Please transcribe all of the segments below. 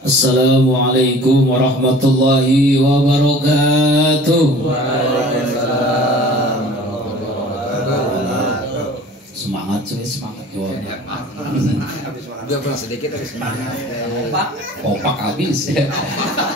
Assalamualaikum warahmatullahi wabarakatuh. Semangat cuy, semangat jawabnya. Dia pernah sedikit tapi semangat. Opak habis.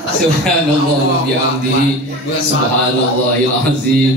Subhanallah wa bihamdihi, subhanallahil azim,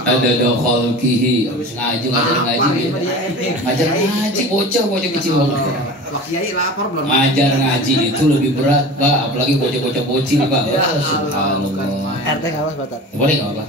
adada khalqihi. Habis ngaji bocah kecil banget. Pak Kiai lapar belum? Ngajar ngaji itu lebih berat, Pak, apalagi bocah-bocah bocil, Pak. Subhanallah. RT ngawas batat. Boleh enggak, Pak?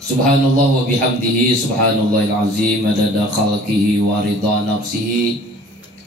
Subhanallah wa bihamdihi, subhanallahil azim, adada khalqihi wa ridha nafsihi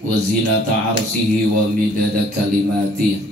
wa zinata arsihi wa midada kalimatihi.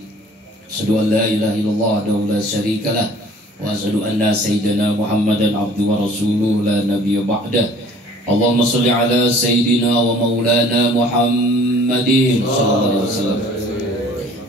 Asyhadu an la ilaha illallah wahdahu la syarika lah wa asyhadu anna sayyidina Muhammadan abduhu wa rasuluhu la nabiyya ba'dah. Allahumma sholli ala sayyidina wa maulana Muhammadin sallallahu alaihi wasallam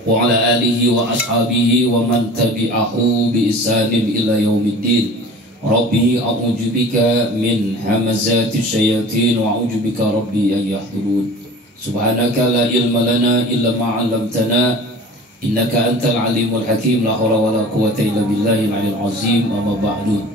wa ala alihi wa ashabihi wa man tabi'ahu bi ihsanin ila yaumiddin. Rabbi a'udzu bika min hamazati syayatin wa a'udzu bika rabbi an yahdurun. Subhanaka la ilma lana illa ma 'allamtana innaka antal alimul hakim. La haula wala quwwata illa billahil aliyyil azim. Amma ba'du.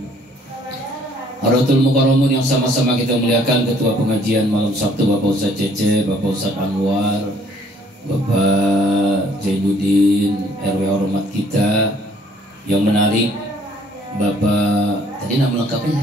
Haratul Mukarramun yang sama-sama kita muliakan, Ketua Pengajian malam Sabtu Bapak Ustaz Cece, Bapak Ustaz Anwar, Bapak Jainuddin, RW hormat kita. Yang menarik, Bapak tadi nama lengkapnya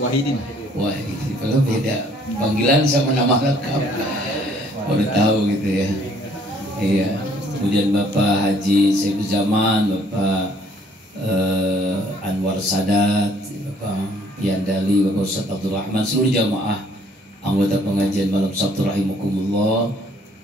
Wahidin. Wahidin. Kalau beda panggilan sama nama lengkap baru tahu gitu ya. Iya. Kemudian Bapak Haji Saiful Zaman, Bapak Anwar Sadat, Bapak Yandali, Bapak Ustaz Abdul Rahman, seluruh jamaah anggota pengajian malam Sabtu rahimakumullah.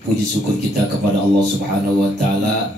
Puji syukur kita kepada Allah Subhanahu wa taala.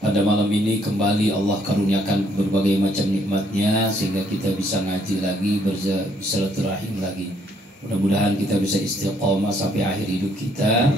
Pada malam ini kembali Allah karuniakan berbagai macam nikmatnya sehingga kita bisa ngaji lagi, bersilaturahim lagi. Mudah-mudahan kita bisa istiqomah sampai akhir hidup kita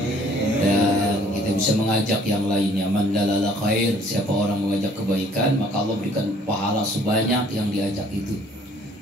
dan kita bisa mengajak yang lainnya. Man dalala khair, siapa orang mengajak kebaikan maka Allah berikan pahala sebanyak yang diajak itu.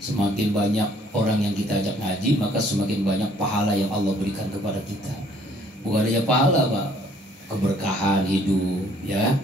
Semakin banyak orang yang kita ajak ngaji, maka semakin banyak pahala yang Allah berikan kepada kita. Bukan hanya pahala, Pak, keberkahan hidup, ya.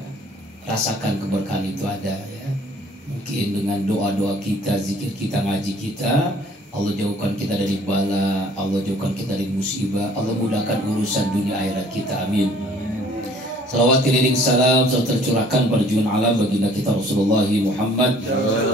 Rasakan keberkahan itu ada, ya. Mungkin dengan doa-doa kita, zikir kita, ngaji kita, Allah jauhkan kita dari bala, Allah jauhkan kita dari musibah, Allah mudahkan urusan dunia akhirat kita. Amin. Salawat keliling salam serta tercurahkan pada junjungan alam baginda kita Rasulullah Muhammad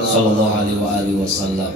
sallallahu alaihi wasallam.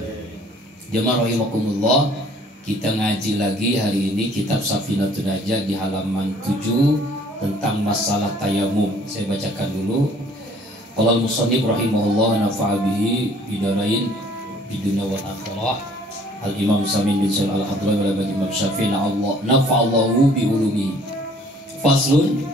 Jemaah rahimakumullah, kita ngaji lagi hari ini kitab Safinatun Najah di halaman 7 tentang masalah tayamum. Saya bacakan dulu. Qala al-musannif rahimahullah nafa'a bihi bidarain bidunya wal akhirah. Al-Imam Samin bin Sul al-Hadrami wal Imam Syafi'i nafa'allahu bi ulumi. Faslun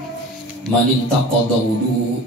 man intaqada wudu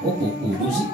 wudu sih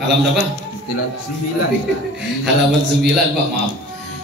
halaman berapa? Halaman 9 Pak, maaf.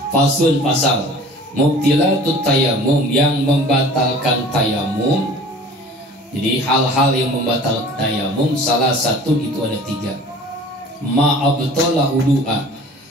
Faslun pasal mubtilatut tayamum, yang membatalkan tayamum. Jadi hal-hal yang membatalkan tayamum salah satu itu ada 3. Ma abtala wudu'a,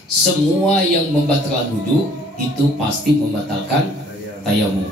semua yang membatalkan wudu itu pasti membatalkan tayamum.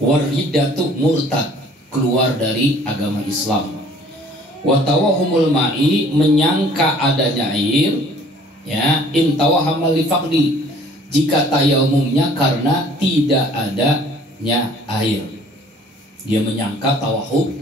Waridatu murtad, keluar dari agama Islam. Watawahumul ma'i, menyangka adanya air, ya. Intawahamal lifaqdi, jika tayamumnya karena tidak adanya air. Dia menyangka tawahum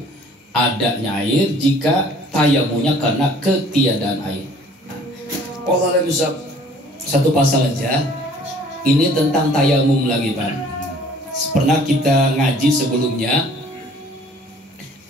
adanya air jika tayamumnya karena ketiadaan air. Allah bisa satu pasal aja. Ini tentang tayamum lagi, Pak. Pernah kita ngaji sebelumnya.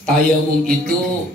Tayamum itu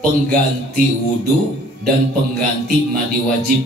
pengganti wudhu dan pengganti mandi wajib.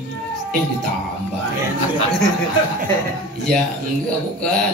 Ditambah. Ya enggak, bukan.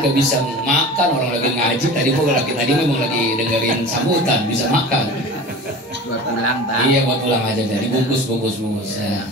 Enggak bisa makan orang lagi ngaji. Tadi memang lagi dengerin sambutan, bisa makan. Buat pulang, Iya, buat pulang aja, jadi bungkus. Ya.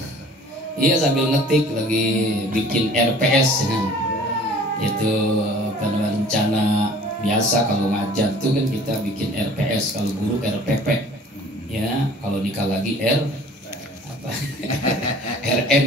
Iya, sambil ngetik lagi bikin RPS. Itu rencana biasa kalau ngajar tuh kan kita bikin RPS, kalau guru RPP, ya. Kalau nikah lagi RN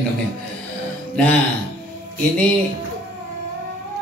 namanya. Nah, ini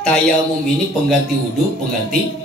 tayamum ini pengganti wudhu, pengganti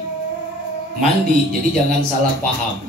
mandi. Jadi jangan salah paham.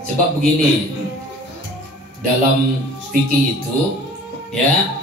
Sebab begini, dalam fikih itu ya,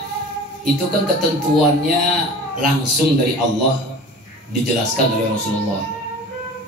itu kan ketentuannya langsung dari Allah, dijelaskan oleh Rasulullah.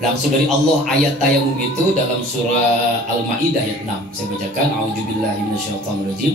Langsung dari Allah ayat tayamum itu dalam surah Al-Maidah ayat 6. Saya bacakan, a'udzubillahi minasyaitonirrajim.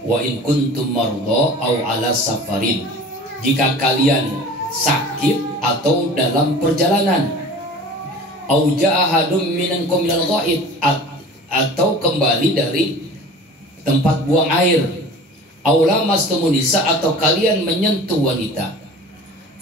Wa in kuntum mardha aw ala safarin. Jika kalian sakit atau dalam perjalanan, au jaa ahadum minkum minal ghaid, atau kembali dari tempat buang air, aula mastumun nisa, atau kalian menyentuh wanita,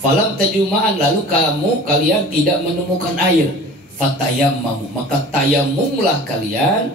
falam tajuma'an, lalu kalian tidak menemukan air, fatayammamu, maka tayamumlah kalian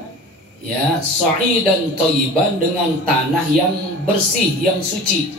ya, sa'idan thayyiban, dengan tanah yang bersih, yang suci,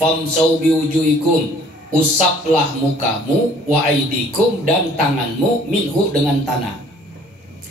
famsau biwujuhikum, usaplah mukamu, wa aidikum, dan tanganmu, minhu, dengan tanah.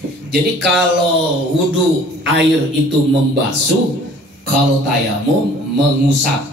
Jadi kalau wudu air itu membasuh, kalau tayamum mengusap.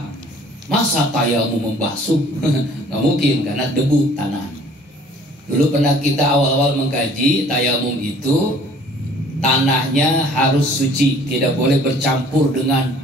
Masa tayamum membasuh? Nggak mungkin, karena debu tanah. Dulu pernah kita awal-awal mengkaji tayamum itu tanahnya harus suci, tidak boleh bercampur dengan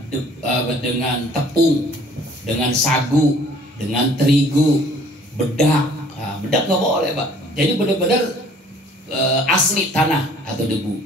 tepung, dengan sagu, dengan terigu, bedak. Nah, bedak nggak boleh, Pak. Jadi benar-benar asli tanah atau debu.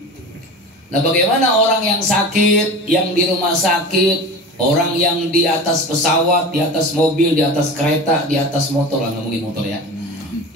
Nah, bagaimana orang yang sakit, yang di rumah sakit, orang yang di atas pesawat, di atas mobil, di atas kereta, di atas motor, nggak mungkin motor ya,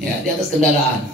ya di atas kendaraan.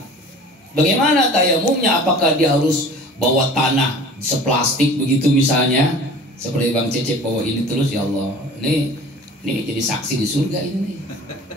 Bagaimana tayamumnya? Apakah dia harus bawa tanah seplastik begitu misalnya, seperti Bang Cecep bawa ini terus? Ya Allah, ini jadi saksi di surga ini nih.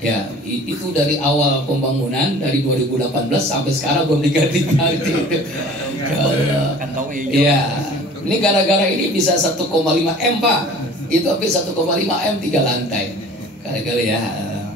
Ya, itu dari awal pembangunan dari 2018 sampai sekarang belum diganti-ganti itu. Iya, ini gara-gara ini bisa 1,5 M, Pak. Itu habis 1,5 M 3 lantai. Gara-gara ya.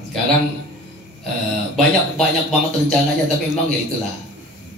Sekarang banyak banget rencananya, tapi memang ya itulah.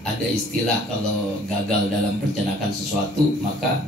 Ada istilah kalau gagal dalam merencanakan sesuatu, maka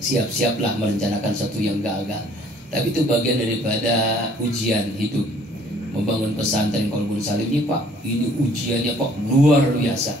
siap-siaplah merencanakan sesuatu yang gagal. Tapi itu bagian daripada ujian hidup. Membangun pesantren Qalbun Salim ini, Pak, ini ujiannya, Pak, luar biasa.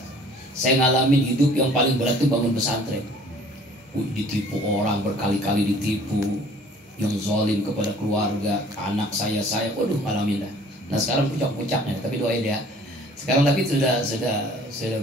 Saya ngalamin hidup yang paling berat itu bangun pesantren. Ditipu orang, berkali-kali ditipu, yang zalim kepada keluarga, anak saya, waduh, ngalamin dah. Nah sekarang puncak-puncaknya, tapi doain ya. Sekarang tapi sudah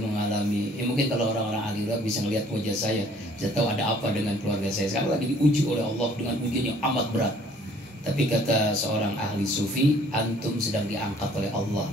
mengalami. Ya mungkin kalau orang-orang ahli bisa ngelihat wajah saya, bisa tahu ada apa dengan keluarga saya. Sekarang lagi diuji oleh Allah dengan ujian yang amat berat. Tapi kata seorang ahli sufi, antum sedang diangkat oleh Allah.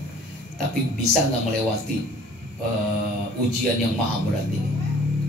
Tapi bisa nggak melewati ujian yang maha berat ini?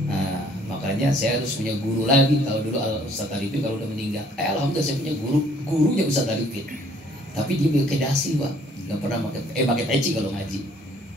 Nah, makanya saya harus punya guru lagi. Kalau dulu Ustaz Arifin kalau udah meninggal, alhamdulillah saya punya gurunya Ustaz Arifin. Tapi dia pakai dasi, Pak. Nggak pernah pakai peci kalau ngaji.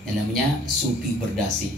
Yang namanya sufi berdasi.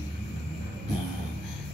Nah,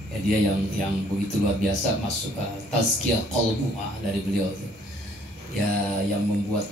ya dia yang begitu luar biasa, masuk tazkiyah qalbu dari beliau itu. Ya yang membuat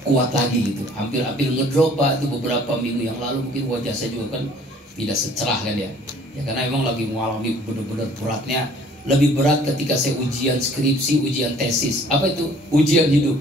kuat lagi gitu. Hampir ngedrop, Pak, itu beberapa minggu yang lalu. Mungkin wajah saya juga kan tidak secerah kan ya. Ya karena memang lagi mengalami benar-benar beratnya. Lebih berat ketika saya ujian skripsi, ujian tesis. Apa itu? Ujian hidup.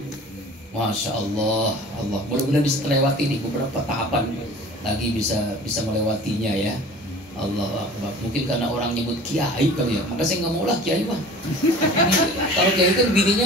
Masya Allah, mudah-mudahan bisa terlewati nih beberapa tahapan lagi, bisa melewatinya ya. Allah Akbar. Mungkin karena orang nyebut kiai kali ya, maka saya nggak mau lah kiai, Pak. Kalau kiai itu bininya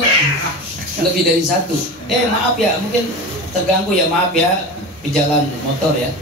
lebih dari satu. Maaf ya, mungkin terganggu ya, maaf ya, di jalan motor ya.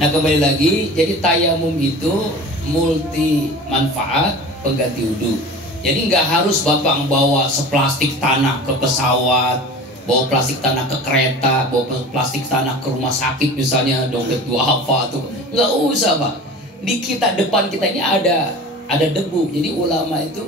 Nah kembali lagi, jadi tayamum itu multi manfaat, pengganti wudu. Jadi nggak harus Bapak bawa seplastik tanah ke pesawat, bawa plastik tanah ke kereta, bawa plastik tanah ke rumah sakit misalnya, dompet duafa tuh, nggak usah, Pak. Di depan kita ini ada debu. Jadi ulama itu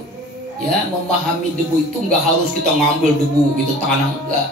ya memahami debu itu nggak harus kita ngambil debu gitu tanah, enggak.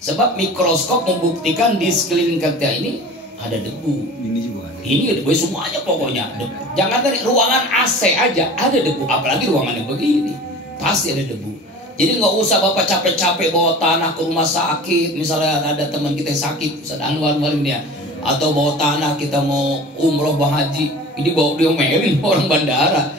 Sebab mikroskop membuktikan di sekeliling kita ini ada debu. Ini juga. Ini debu semuanya pokoknya. Debu. Jangan dari ruangan AC aja ada debu, apalagi ruangan yang begini pasti ada debu. Jadi nggak usah Bapak capek-capek bawa tanah ke rumah sakit. Misalnya ada teman kita yang sakit, Ustaz Anwar ini ya, atau bawa tanah kita mau umroh haji. Ini bawa diomelin orang bandara.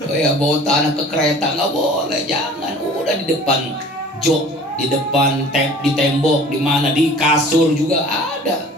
Oh ya, bawa tanah ke kereta nggak boleh, jangan. Udah di depan jok, di depan di tembok, di mana, di kasur juga ada.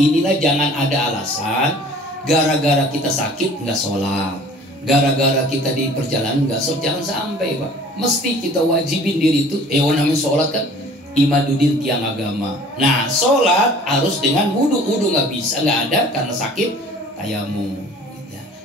Inilah jangan ada alasan gara-gara kita sakit nggak sholat, gara-gara kita di perjalanan nggak sholat, jangan sampai Pak. Mesti kita wajibin diri itu, namanya sholat kan imaduddin, tiang agama. Nah sholat harus dengan wudu, wudu nggak bisa, nggak ada karena sakit, tayamum.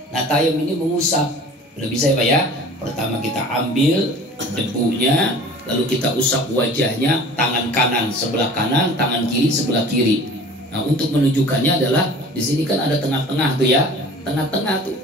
Nah tayamum ini mengusap, udah bisa ya Pak ya. Pertama kita ambil debunya, lalu kita usap wajahnya, tangan kanan sebelah kanan, tangan kiri sebelah kiri. Nah untuk menunjukkannya adalah di sini kan ada tengah-tengah tuh ya, tengah-tengah tuh,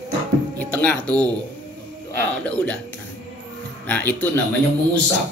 di tengah tuh, udah. Nah itu namanya mengusap.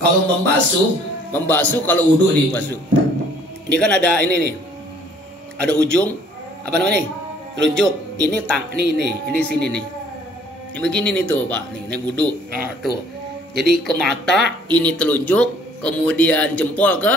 Kalau membasuh kalau wudhu nih basuh. Ini kan ada ini nih, ada ujung apa namanya nih, telunjuk. Ini ini sini nih. Ini begini nih tuh Pak, nih wudhu. Nah tuh. Jadi ke mata ini telunjuk, kemudian jempol ke,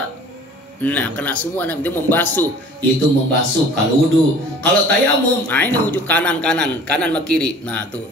nah kena semua namanya membasuh. Itu membasuh kalau wudhu. Kalau tayamum, nah ini ujung kanan sama kiri. Nah tuh,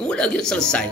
udah gitu selesai.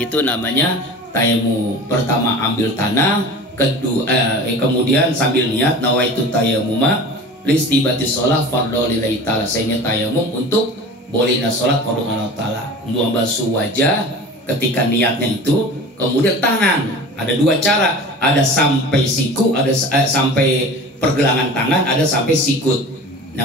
Itu namanya tayamum. Pertama ambil tanah, kedua kemudian sambil niat nawaitu tayamuma listibati sholat fardhu lillahi ta'ala. Saya tayamum untuk bolehnya sholat fardhu Allah ta'ala. Membasuh wajah ketika niatnya itu. Kemudian tangan, ada dua cara, ada sampai siku, ada sampai pergelangan tangan, ada sampai sikut. Nah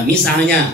misalnya,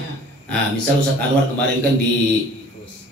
misal Ustaz Anwar kemarin kan di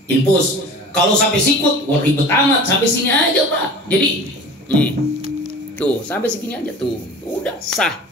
infus, kalau sampai sikut, wah ribet amat, sampai sini aja Pak. Jadi nih, tuh sampai segini aja tuh, udah sah,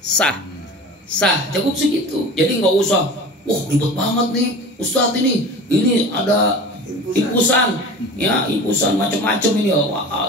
cukup segitu. Jadi nggak usah, wah ribet banget nih Ustaz ini ada infusan, ya infusan macam-macam ini,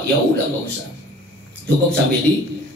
ya udah nggak usah, cukup sampai di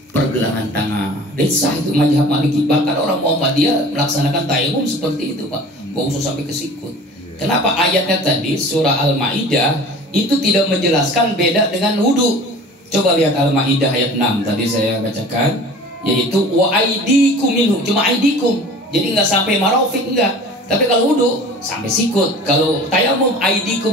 pergelangan tangan. Dan sah itu mazhab Maliki. Bahkan orang Muhammadiyah melaksanakan tayamum seperti itu Pak, nggak usah sampai ke sikut. Kenapa ayatnya tadi surah Al-Maidah itu tidak menjelaskan beda dengan wudu? Coba lihat Al-Maidah ayat 6 tadi saya bacakan, yaitu wa aidikum minhu, cuma aidikum, jadi nggak sampai marafiq enggak. Tapi kalau wudu sampai sikut. Kalau tayamum aidikum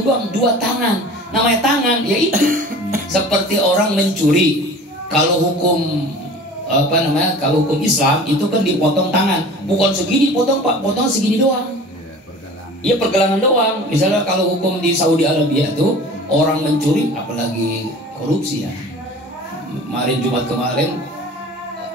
doang, dua tangan. Namanya tangan ya itu. Seperti orang mencuri. Kalau hukum kalau hukum Islam itu kan dipotong tangan. Bukan segini potong Pak, potong segini doang. Iya pergelangan doang. Misalnya kalau hukum di Saudi Arabia tuh orang mencuri, apalagi korupsi ya. Jumat kemarin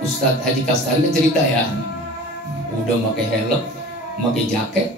Ustadz Haji Kastari kan cerita ya, udah pakai helm, pakai jaket,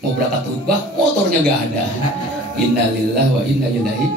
mau berangkat khutbah, motornya gak ada. Innalillahi wa inna ilaihi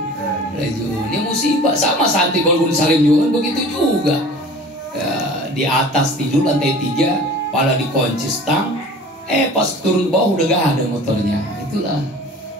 rajiun. Ini musibah. Sama santri Golbun Salim juga begitu juga. Ya, di atas tidur lantai 3, pala dikunci stang, pas turun ke bawah udah gak ada motornya. Itulah.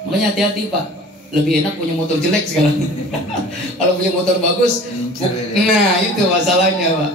Makanya hati-hati Pak. Lebih enak punya motor jelek sekarang. Kalau punya motor bagus, nah itu masalahnya Pak.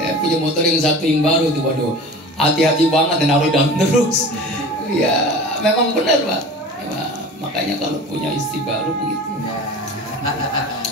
Ya, punya motor yang satu yang baru tuh, waduh. Hati-hati banget dan naruh down terus. Ya memang benar Pak. Ya, makanya kalau punya istri baru begitu.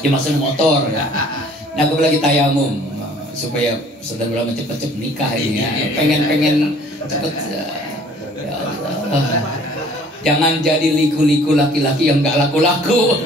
Ya maksudnya motor ya. Nah gue lagi tayamum supaya saudara lama cepet-cepet nikah ya. Pengen cepet. Ya Allah. Jangan jadi liku-liku laki-laki yang gak laku-laku.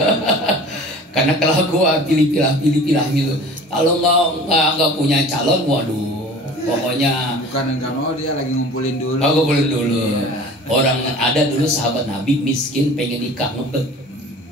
Karena kelakuan pilih-pilih gitu. Kalau nggak punya calon, waduh. Pokoknya bukan enggak mau, dia lagi ngumpulin dulu. Ngumpulin dulu. Orang ada dulu sahabat Nabi miskin pengen nikah ngebet.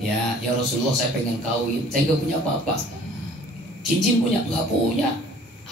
Ya Rasulullah saya pengen kawin. Saya nggak punya apa-apa. Cincin punya? Nggak punya.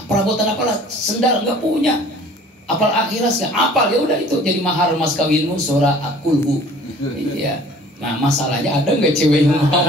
Perabotan apalah? Sendal nggak punya. Apal akhirasnya? Apal, ya udah itu jadi mahar mas kawinmu surah Al-Qulhu. Iya. Nah masalahnya ada nggak cewek yang mau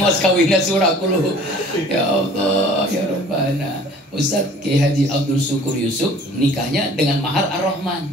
mas kawinnya surah Al-Qulhu? Ya Allah ya Rabbana. Ustadz Kiai Haji Abdul Syukur Yusuf nikahnya dengan mahar Ar-Rahman.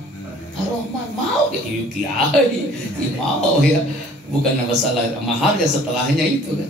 Ar-Rahman mau dia Kiai mau ya, bukan masalah maharnya setelahnya itu kan.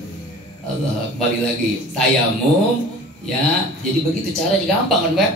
Allah, balik lagi tayamum ya. Jadi begitu caranya gampang kan Pak?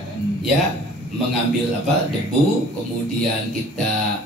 Ya mengambil debu, kemudian kita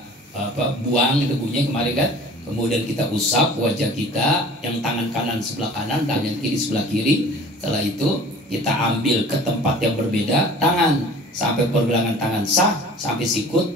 buang debunya kemarin kan. Kemudian kita usap wajah kita, yang tangan kanan sebelah kanan, tangan kiri sebelah kiri. Setelah itu kita ambil ke tempat yang berbeda, tangan sampai pergelangan tangan sah, sampai sikut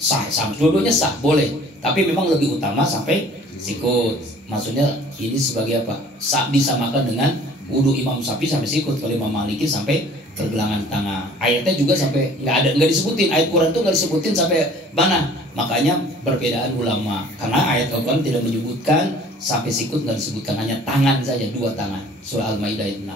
sah, sampai dua-duanya sah, boleh. Tapi memang lebih utama sampai sikut. Maksudnya ini sebagai apa? Disamakan dengan wudu Imam Syafi'i sampai sikut, kalau Imam Maliki sampai pergelangan tangan. Ayatnya juga sampai nggak disebutin, ayat Quran itu nggak disebutin sampai mana. Makanya perbedaan ulama. Karena ayat Al-Quran tidak menyebutkan sampai sikut, nggak disebutkan, hanya tangan saja, 2 tangan. Surah Al-Maidah ayat 6.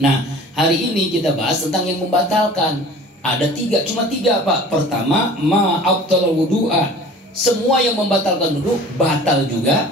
Nah, hari ini kita bahas tentang yang membatalkan. Ada 3, cuma 3 Pak. Pertama, ma'abtal wudu'a. Semua yang membatalkan wudu batal juga.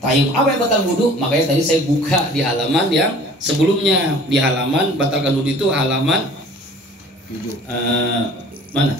Tayyib, apa yang batal wudu? Makanya tadi saya buka di halaman yang sebelumnya. Di halaman batalkan wudu itu halaman mana?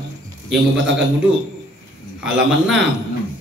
Yang membatalkan wudu halaman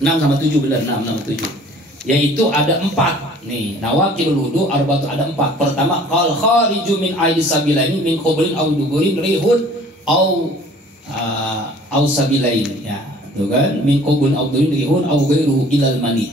6 sama 7, benar, 6 sama 7. Yaitu ada 4 nih. Nawaqidul wudu arba'atu, ada 4. Pertama, qal khariju min aidis sabilaini min qablin aw duburin rihun aw sabilain, ya. Tuh kan, min qablin aw duburin rihun aw ghairuhu ilal mani.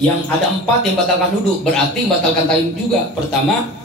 Yang ada 4 yang batalkan wudu, berarti batalkan tayyib juga. Pertama,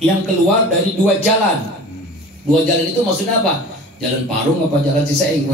yang keluar dari 2 jalan. 2 jalan itu maksudnya apa? Jalan Parung apa jalan Ciseeng?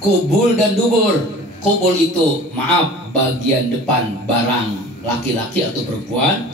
Kubul dan dubur. Kubul itu, maaf, bagian depan barang laki-laki atau perempuan.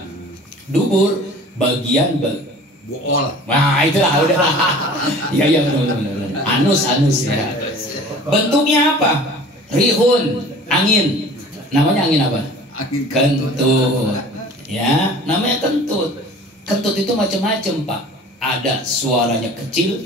Dubur bagian bool. Nah, itulah, udahlah. Iya benar. Anus ya. Bentuknya apa? Rihun, angin. Namanya angin apa? Angin kentut. Ya, namanya kentut. Kentut itu macam-macam, Pak. Ada suaranya kecil,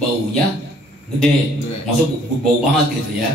baunya gede. Maksud bau banget gitu ya.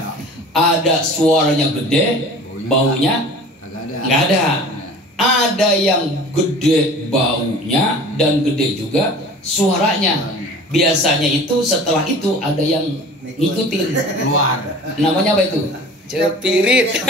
Ada suaranya gede, baunya nggak ada. Ada yang gede baunya dan gede juga suaranya. Biasanya itu setelah itu ada yang ngikutin keluar. Namanya apa itu? Cepirit.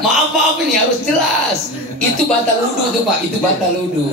Maaf ini harus jelas. Itu batal wudu tuh Pak. Itu batal wudu.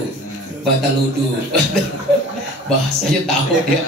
Bahasanya tahu ya.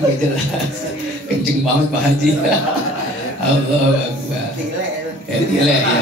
Nggak jelas. Kenceng banget Pak Haji. Allah Akbar. Tile ya.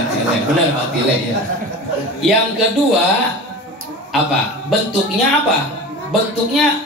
Benar Pak, tile ya. Yang kedua apa? Bentuknya apa? Bentuknya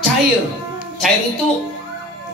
cair. Cair itu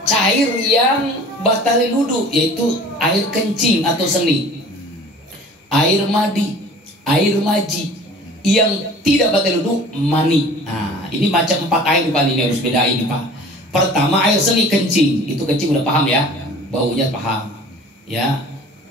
cair yang batalin wudu, yaitu air kencing atau seni, air madi, air maji. Yang tidak batal wudu, mani. Nah, ini macam 4 air Pak, ini harus bedain Pak. Pertama, air seni, kencing. Itu kencing udah paham ya, baunya paham ya.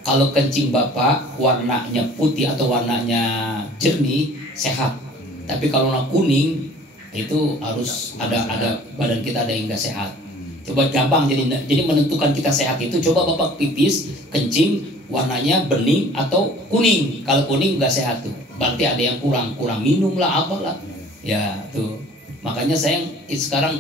Kalau kencing Bapak warnanya putih atau warnanya jernih, sehat. Tapi kalau warna kuning, itu harus ada badan kita ada yang nggak sehat. Coba gampang, jadi menentukan kita sehat itu, coba Bapak pipis, kencing, warnanya bening atau kuning. Kalau kuning nggak sehat tuh, berarti ada yang kurang minum lah, apalah. Ya tuh, makanya saya sekarang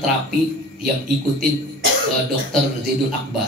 terapi yang ikutin dokter Zaidul Akbar.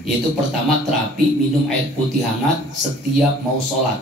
Yaitu pertama, terapi minum air putih hangat setiap mau sholat.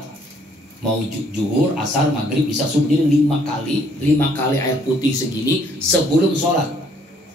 Mau zuhur, asar, maghrib, isya, subuh, jadi 5 kali air putih segini sebelum sholat.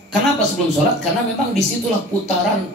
Kenapa sebelum sholat? Karena memang disitulah putaran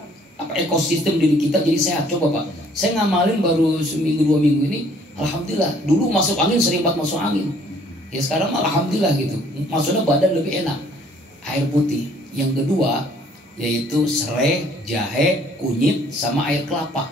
ekosistem diri kita jadi sehat. Coba Pak, saya ngamalin baru seminggu 2 minggu ini, alhamdulillah. Dulu masuk angin, sering banget masuk angin. Ya sekarang alhamdulillah gitu. Maksudnya badan lebih enak. Air putih. Yang kedua yaitu serai, jahe, kunyit, sama air kelapa.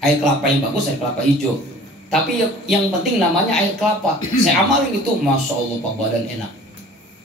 Air kelapa yang bagus, air kelapa hijau. Tapi yang penting namanya air kelapa. Saya amalin itu, masya Allah Pak, badan enak.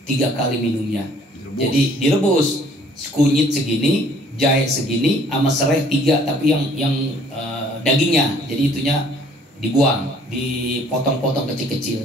3 kali minumnya. Jadi direbus, kunyit segini, jahe segini, sama serai 3, tapi yang dagingnya, jadi itunya dibuang, dipotong-potong kecil-kecil.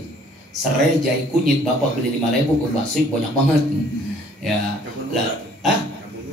Serai, jahe, kunyit, Bapak beli 5.000 ke bakso banyak banget. Ya,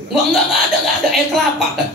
nggak ada air kelapa kan?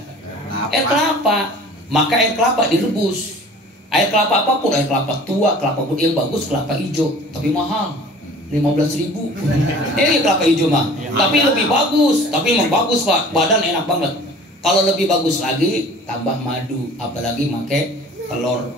Air kelapa, maka air kelapa direbus. Air kelapa apapun, air kelapa tua, kelapa pun yang bagus, kelapa hijau, tapi mahal. 15.000. Ini kelapa hijau mah. Tapi lebih bagus. Tapi emang bagus Pak. Badan enak banget. Kalau lebih bagus lagi, tambah madu. Apalagi pakai telur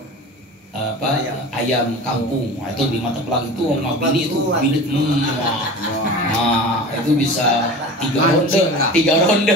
ayam kampung. Nah, itu lebih mantap lagi tuh. Bini itu nah, itu bisa 3 ronde.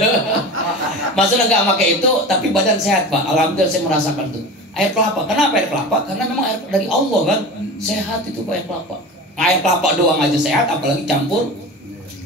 Maksudnya nggak pakai itu, tapi badan sehat Pak. Alhamdulillah saya merasakan tuh. Air kelapa. Kenapa air kelapa? Karena memang air dari Allah kan. Sehat itu Pak, air kelapa. Air kelapa doang aja sehat, apalagi campur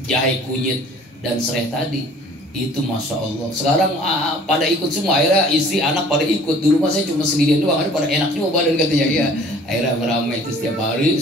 jahe, kunyit, dan serai tadi. Itu masya Allah. Sekarang pada ikut semua, akhirnya istri, anak pada ikut. Dulu mah saya cuma sendirian doang, ada pada enak juga badan katanya ya. Akhirnya beramai itu setiap hari.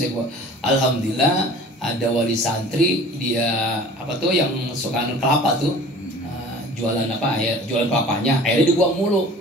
Alhamdulillah ada wali santri, dia apa tuh yang suka kelapa tuh, jualan apa air, jualan kelapanya, airnya dibuang mulu.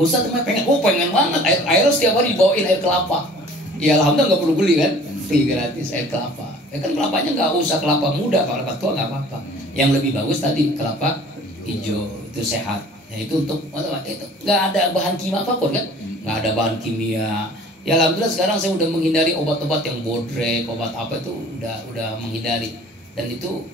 Ustadz pengen banget air setiap hari dibawain air kelapa. Ya alhamdulillah nggak perlu beli kan, free gratis air kelapa. Ya kan kelapanya nggak usah kelapa muda, kalau kelapa tua nggak apa-apa. Yang lebih bagus tadi kelapa hijau, itu sehat. Ya itu untuk itu nggak ada bahan kimia apapun kan, nggak ada bahan kimia. Ya alhamdulillah sekarang saya udah menghindari obat-obat yang bodrek, obat apa itu udah menghindari. Dan itu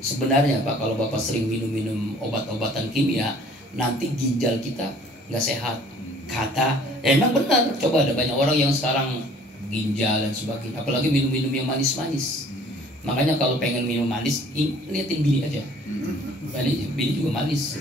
sebenarnya Pak, kalau Bapak sering minum obat-obatan kimia, nanti ginjal kita nggak sehat. Kata, emang benar. Coba ada banyak orang yang sekarang ginjal dan sebagainya, apalagi minum-minum yang manis-manis. Makanya kalau pengen minum manis, liatin bini aja. Bini juga manis.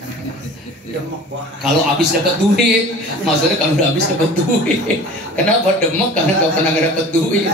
Kalau habis dapat duit, maksudnya kalau udah habis dapat duit. Kenapa demek? Karena gak pernah dapat duit.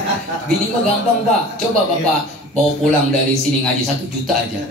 Bini mah gampang Pak. Coba Bapak bawa pulang dari sini ngaji 1 juta aja.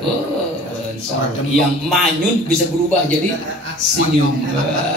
Oh, yang manyun bisa berubah jadi senyum.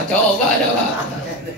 Coba ada Pak.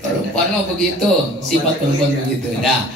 Perempuan mah begitu, sifat perempuan begitu. Nah,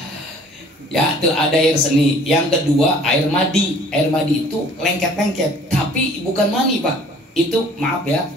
ya itu ada air seni. Yang kedua air madi. Air madi itu lengket-lengket, tapi bukan mani Pak. Itu maaf ya.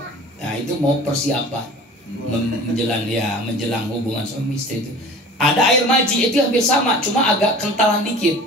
Nah itu mau persiapan menjelang hubungan suami istri itu. Ada air maji itu hampir sama, cuma agak kentalan dikit.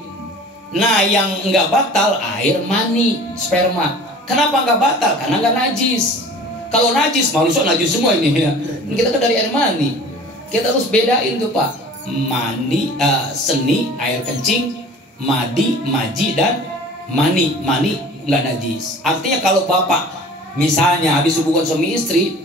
Nah yang nggak batal air mani, sperma. Kenapa nggak batal? Karena nggak najis. Kalau najis, manusia najis semua ini ya. Kita kan dari air mani. Kita harus bedain tuh Pak. Mani, seni, air kencing, madi, maji dan mani. Mani nggak najis. Artinya kalau Bapak misalnya habis hubungan suami istri,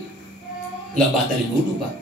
nggak batalin wudu Pak.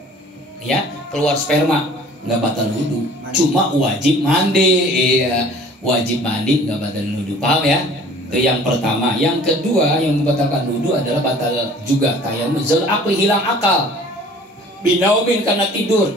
Ya, keluar sperma nggak batal wudu. Cuma wajib mandi. Iya, wajib mandi, nggak batalin wudu. Paham ya? Itu yang pertama. Yang kedua yang membatalkan wudu adalah batal juga tayamum. Akli, hilang akal. Binaumin, karena tidur.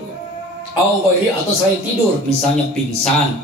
Atau selain tidur, misalnya pingsan,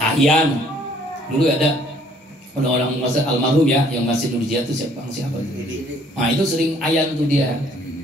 ahyan. Dulu ada orang almarhum ya, yang masih Nurjia itu siapa? Nah itu sering ayan tuh dia.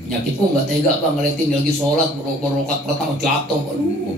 Penyakit nggak tega Pak, ngeliatin lagi sholat berokat pertama jatuh. Aduh,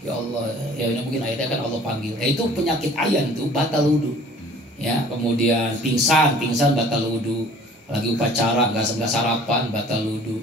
ya Allah, ya ini mungkin akhirnya kan Allah panggil. Itu penyakit ayan tuh batal wudu. Ya, kemudian pingsan batal wudu. Lagi upacara nggak sarapan batal wudu.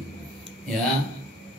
Ya,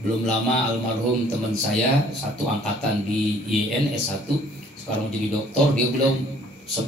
belum lama almarhum teman saya satu angkatan di IN S1, sekarang jadi dokter. Dia belum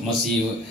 masih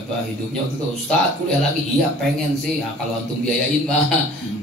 hidupnya waktu itu, Ustaz kuliah lagi. Iya pengen sih. Nah, kalau antum biayain mah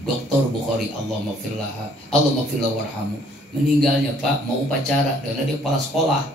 Dokter Bukhari, Allahumma firlahu warhamu. Meninggalnya Pak mau upacara karena dia kepala sekolah.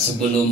Sebelum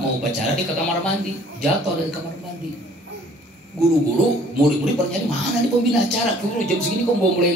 mau upacara dia ke kamar mandi, jatuh dari kamar mandi. Guru-guru, murid-murid bertanya, mana nih pembina acara? Guru jam segini kok mau mulai.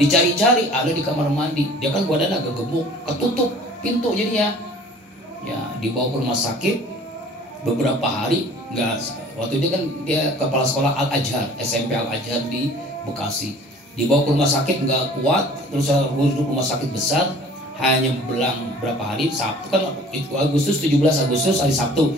Dicari-cari, ada di kamar mandi. Dia kan badannya agak gemuk, ketutup pintu jadinya. Ya, dibawa ke rumah sakit beberapa hari. Waktu itu kan dia kepala sekolah Al-Azhar, SMP Al-Azhar di Bekasi. Dibawa ke rumah sakit nggak kuat, terus rujuk rumah sakit besar. Hanya belang berapa hari, Sabtu kan Agustus, 17 Agustus hari Sabtu,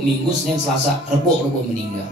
Minggu, Senin, Selasa, Rebo meninggal.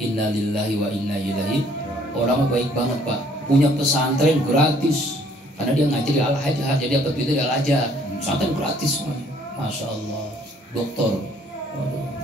Innalillahi wa inna ilaihi. Orang baik banget Pak, punya pesantren gratis karena dia ngajar di Al-Azhar, jadi dapat duit dari Al-Azhar. Pesantren gratis semuanya. Masya Allah, dokter.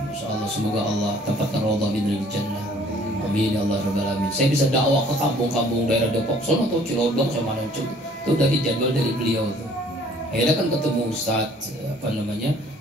Masya Allah, semoga Allah tempatkan raudhah minal jannah. Amin ya Allah rabbal alamin. Saya bisa dakwah ke kampung-kampung daerah Depok sono atau Cilodong sama mana itu dari jadwal dari beliau tuh. Akhirnya kan ketemu Ustadz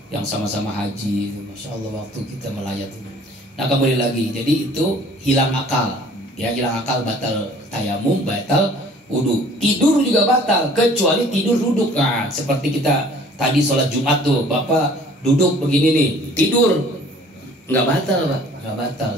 yang sama-sama haji. Masya Allah waktu kita melayat itu. Nah kembali lagi, jadi itu hilang akal. Ya hilang akal batal tayamum, batal wudu. Tidur juga batal kecuali tidur duduk. Nah seperti kita tadi sholat Jumat tuh, Bapak duduk begini nih, tidur nggak batal Pak, nggak batal.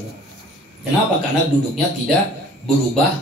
Kenapa? Karena duduknya tidak berubah.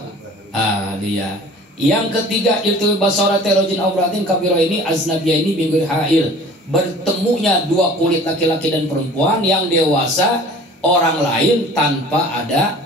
Dia. Yang ketiga itu basara terojin auratin kabiro ini aznabiyah ini binggur hail. Bertemunya dua kulit laki-laki dan perempuan yang dewasa orang lain tanpa ada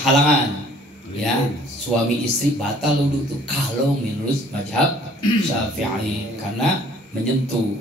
halangan. Ya, suami istri batal wudu itu kalau menurut mazhab Syafi'i karena menyentuh.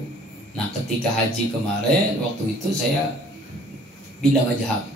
Nah, ketika haji kemarin waktu itu saya pindah mazhab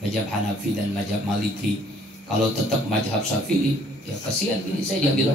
Hanafi dan mazhab Maliki. Kalau tetap mazhab Syafi'i, ya kasihan ini saya diambil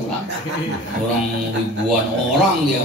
orang ribuan orang ya,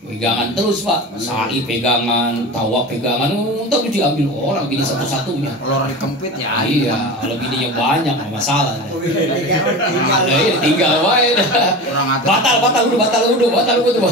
Pegangan terus Pak, sa'i pegangan, tawak pegangan, tapi diambil orang bini satu-satunya. Kalau orang kempit ya. Iya, kalau bininya banyak nggak masalah. Iya, tinggal wae dah. Batal wudhu.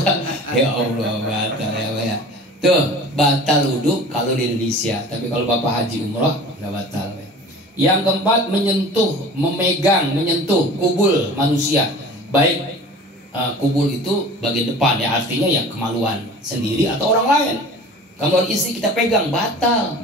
Ya Allah, batal ya. Tuh, batal wudhu kalau di Indonesia, tapi kalau Bapak haji umroh nggak batal. Yang keempat, menyentuh kubul manusia, baik kubul itu bagian depan ya, artinya yang kemaluan sendiri atau orang lain. Kemaluan istri kita pegang batal.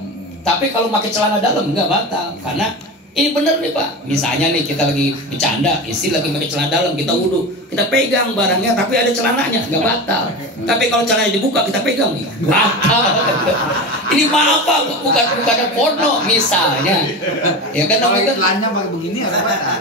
Tapi kalau pakai celana dalam nggak batal, karena ini benar nih Pak. Misalnya nih kita lagi bercanda, istri lagi pakai celana dalam, kita wudhu, kita pegang barangnya, tapi ada celananya, nggak batal. Tapi kalau celananya dibuka, kita pegang nih, batal. Ini apa? Bukan porno misalnya. Ya kan kalau celananya pakai begini ada batal.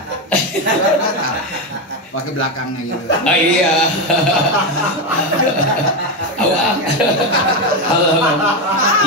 Pakai belakangnya gitu. Oh iya.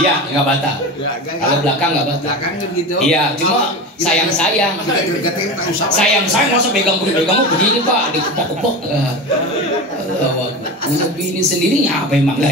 Iya, nggak batal. Kalau belakang nggak batal. Belakangnya begitu. Iya, cuma sayang. Sayang masa pegang begini Pak, dikepok-kepok. Untuk bini sendiri apa emang lah?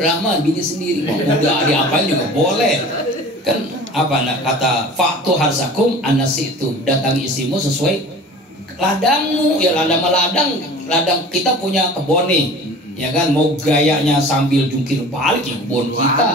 Rahman bini sendiri, udah diapain juga boleh. Kan apa kata faktu harsakum anasitum, datangi istrimu sesuai ladangmu ya, ladang kita punya kebun nih ya kan, mau gayanya sambil jungkir balik ya kebun kita.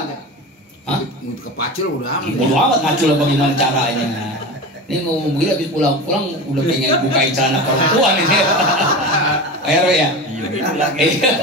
Hah? Ke pacul udah amat. Bodo amat pacul bagaimana caranya. Ini ngomong begini habis pulang udah pengen bukain celana perempuan ini. Ayo ya. Iya.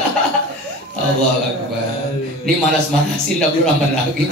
Allah Akbar. Ini manas-manasin enggak perlu lagi.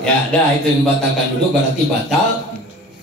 Ya, dah itu yang batalkan dulu, berarti batal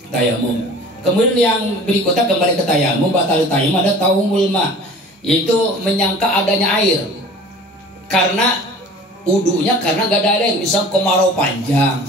tayamum. Kemudian yang berikutnya kembali ke tayamum, batal tayamum ada taumul ma, yaitu menyangka adanya air. Karena wudunya karena gak ada air, misal kemarau panjang,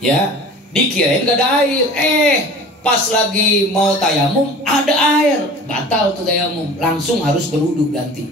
ya dikirain gak ada air, pas lagi mau tayamum ada air, batal tuh tayamum, langsung harus berwudu ganti.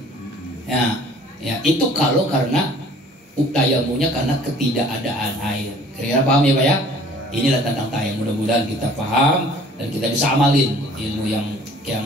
Ya itu kalau karena tayamumnya karena ketidakadaan air. Kira-kira paham ya Pak ya? Inilah tentang tayamum, mudah-mudahan kita paham dan kita bisa amalin ilmu yang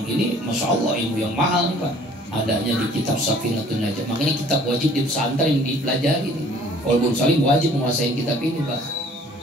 ini, masya Allah ilmu yang mahal nih Pak, adanya di kitab Safinatun Najah. Makanya kitab wajib di pesantren dipelajari nih. Walaupun saling wajib menguasai kitab ini Pak.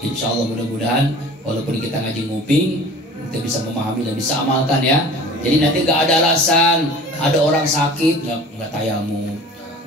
Insya Allah mudah-mudahan walaupun kita ngaji nguping, kita bisa memahami dan bisa amalkan ya. Jadi nanti gak ada alasan ada orang sakit nggak tayamum.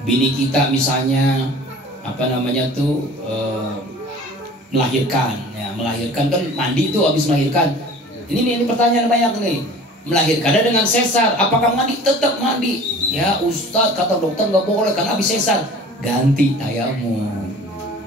Bini kita misalnya melahirkan kan mandi itu habis melahirkan. Ini pertanyaan banyak nih. Melahirkan dengan sesar, apakah mandi? Tetap mandi. Ya Ustadz kata dokter nggak boleh karena habis sesar. Ganti tayamum.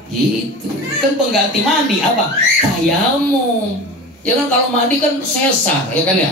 Gitu. Kan pengganti mandi apa? Tayamum. Ya kan kalau mandi kan sesar, ya kan ya?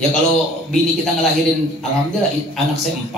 Ya kalau bini kita ngelahirin, alhamdulillah anak saya 4,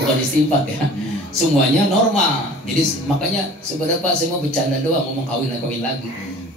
bukan istri 4 ya. Semuanya normal. Jadi makanya sebenarnya Pak saya mau bercanda doang, ngomong kawin lagi.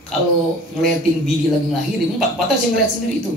Kalau ngeliatin bini lagi ngelahirin, 4 saya ngeliat sendiri itu.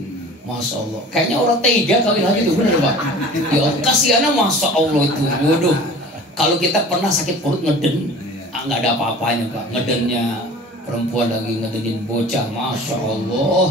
Masya Allah, kayaknya orang tega kawin lagi tuh, bener Pak. Ya kasihannya Masya Allah itu. Waduh, kalau kita pernah sakit perut ngeden, nggak ada apa-apanya Pak. Ngedennya perempuan lagi ngedenin bocah, Masya Allah.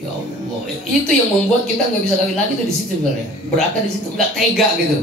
Ya Allah, itu yang membuat kita nggak bisa kawin lagi tuh di situ sebenarnya. Beratnya di situ, nggak tega gitu.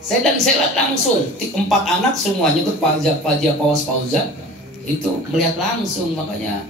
Saya lihat langsung 4 anak semuanya tuh Fajia, Pauza itu melihat langsung, makanya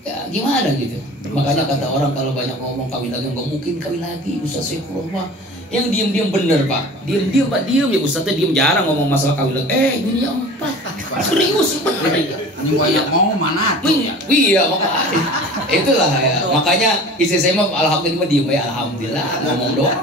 ya gimana gitu. Makanya kata orang kalau banyak ngomong kawin lagi, nggak mungkin kawin lagi Ustaz Saifullah. Yang diam bener Pak, diam Pak, diam ya Ustaznya diam, jarang ngomong masalah kawin lagi. Dunia 4 serius bener. Ini banyak mau mana? Iya makanya itulah ya. Makanya istri saya mah alhamdulillah diam ya, alhamdulillah ngomong doang.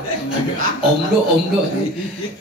Omdo.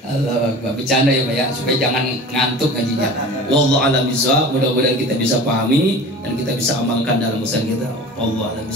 Allah bercanda ya Pak ya, supaya jangan ngantuk ngajinya. Wallahu a'lam bishawab. Mudah-mudahan kita bisa pahami dan kita bisa amalkan dalam usaha kita. Allah a'lam.